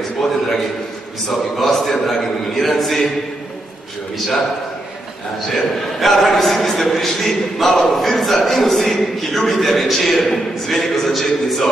gospodje, dragi visoki gostje, dragi nominiranci. Živa Miša? Ja, že? Ja, dragi vsi, ki ste prišli, malo kofirca in vsi, ki ljubite večer z veliko začetnico.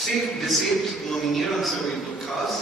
Vseh 10 nominirancev je dokaz,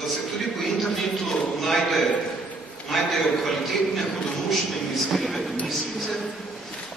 da se tudi po internetu najdejo kvalitetne, hudomušne in iskrive domislice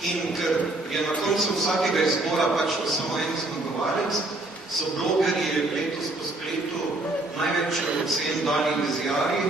in ker je na koncu vsakega izbora pač samo en zmagovalec, so blogerji letos po spletu največ ocen dali izjavi.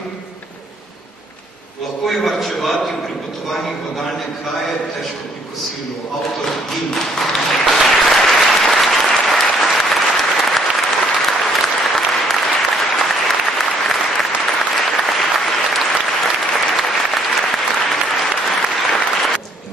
Lahko je varčevati pri potovanjih v daljne kraje, težko pri kosilu. Avtor in...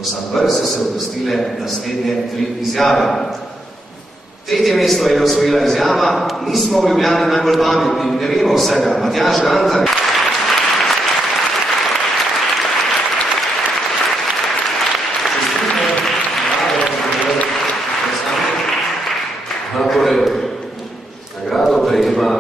Vsak vrh so se odgostile naslednje 3 izjave. 3. mesto je osvojila izjava: nismo v Ljubljani najbolj pametni, ne vemo vsega. Matjaž Gantar. Torej, nagrado prejema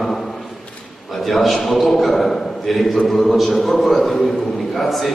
Matjaž Motokar, direktor področja korporativnih komunikacij.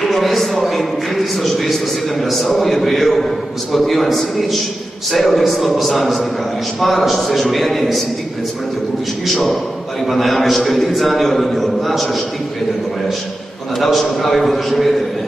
Drugo mesto in 3207 glasov je prejel gospod Ivan Simič. Vse je odvisno od posameznika. Ali šparaš vse življenje in si tik pred smrtjo kupiš hišo, ali pa najameš kredit zanjo in jo odplačaš tik preden umreš. No, na davčni upravi bodo že vedeli, ne?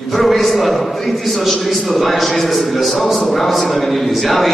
In prvo mesto 3362 glasov so pravci namenili izjavi: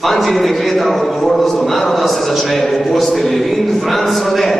fanti in dekleta, odgovornost do naroda se začne v postelji in Franz Rode.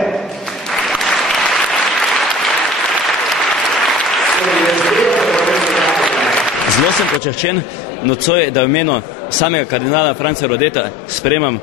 Zelo sem počaščen nocoj, da v imenu samega kardinala Franca Rodeta sprejemam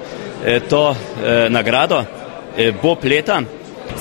to nagrado Bob leta.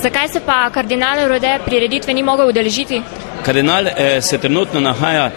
Zakaj se pa kardinal Rode prireditve ni mogel udeležiti? Kardinal se trenutno nahaja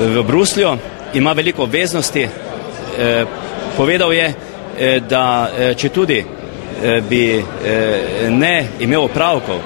v Bruslju, ima veliko obveznosti. Povedal je, da če tudi bi ne imel opravkov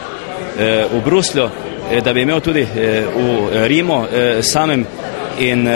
v Bruslju, da bi imel tudi v Rimu samem in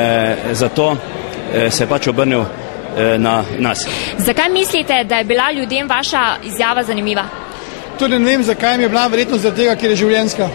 zato se pač obrnil na nas. Zakaj mislite, da je bila ljudem vaša izjava zanimiva? Tudi ne vem, zakaj mi je bila, verjetno zaradi tega, ker je življenjska.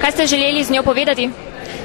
Kaj ste želeli z njo povedati?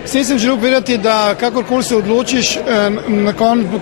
Vse sem želel povedati, da kakorkoli se odločiš, na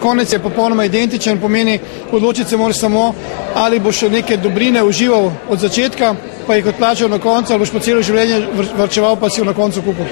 konec je popolnoma identičen, pomeni, odločiti se moraš samo, ali boš neke dobrine užival od začetka, pa jih odplačal na koncu, ali boš po celo življenje varčeval, pa si jo na koncu kupil.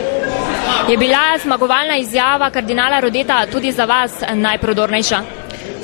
Je bila zmagovalna izjava kardinala Rodeta tudi za vas najprodornejša?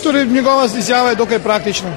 Torej, njegova izjava je dokaj praktična.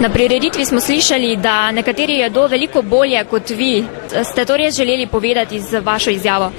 Na prireditvi smo slišali, da nekateri jedo veliko bolje kot vi. Ste to res želeli povedati z vašo izjavo?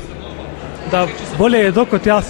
Da bolje jedo kot jaz.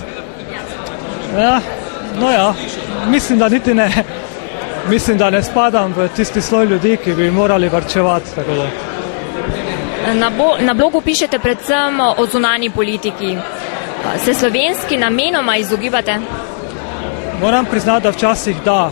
Ja, no ja, mislim, da niti ne. Mislim, da ne spadam v tisti sloj ljudi, ki bi morali varčevati. Tako da. Na blogu pišete predvsem o zunanji politiki. Se slovenski namenoma izogibate? Moram priznati, da včasih da.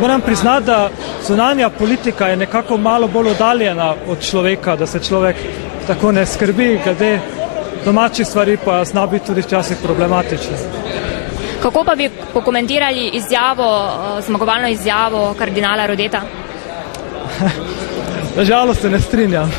Moram priznati, da zunanja politika je nekako malo bolj oddaljena od človeka, da se človek tako ne skrbi, glede domačih stvari pa zna biti tudi včasih problematične. Kako pa bi pokomentirali zmagovalno izjavo kardinala Rodeta? Nažalost se ne strinjam.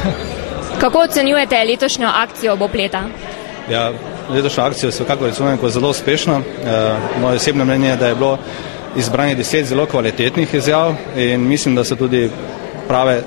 Kako ocenjujete letošnjo akcijo Bob leta? Ja, letošnjo akcijo se vsekakor ocenjujem kot zelo uspešno. Moje osebno mnenje je, da je bilo izbranih 10 zelo kvalitetnih izjav in mislim, da so tudi prave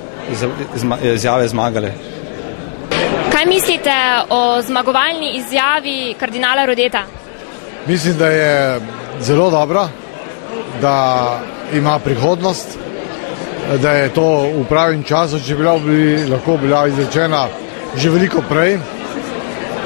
izjave zmagale. Kaj mislite o zmagovalni izjavi kardinala Rodeta? Mislim, da je zelo dobra, da ima prihodnost, da je to v pravim času, če bi lahko bila izrečena že veliko prej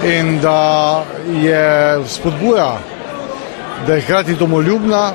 in da je spodbuja, da je hkrati domoljubna,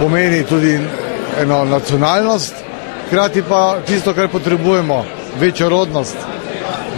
pomeni tudi eno nacionalnost, hkrati pa tisto, kar potrebujemo, večjo rodnost.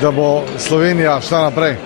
da bo Slovenija šla naprej.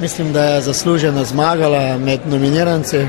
Mislim, da je zasluženo zmagala med nominiranci.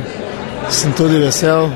Sem tudi vesel,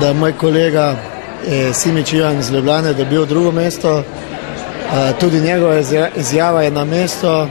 da je moj kolega Simič Ivan iz Ljubljane dobil drugo mesto. Tudi njegova izjava je na mesto.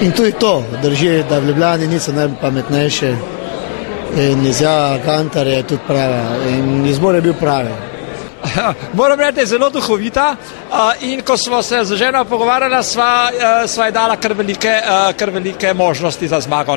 In tudi to drži, da v Ljubljani niso najpametnejši. In izjava Gantar je tudi prava. In izbor je bil pravi. Moram reči, da je zelo duhovita in ko smo se z ženo pogovarjali, sva je dala kar velike možnosti za zmago.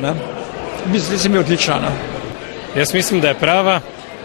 Mislim, da je odlična. Ne? Jaz mislim, da je prava,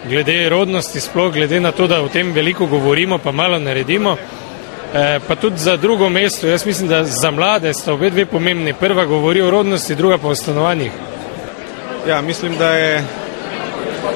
glede rodnosti, sploh glede na to, da o tem veliko govorimo, pa malo naredimo. Pa tudi za drugo mesto, jaz mislim, da za mlade sta obe dve pomembni. Prva govori o rodnosti, druga pa o stanovanjih. Ja, mislim,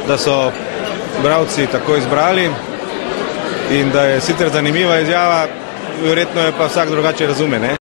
da so bralci tako izbrali in da je sicer zanimiva izjava, verjetno je pa vsak drugače razume, ne?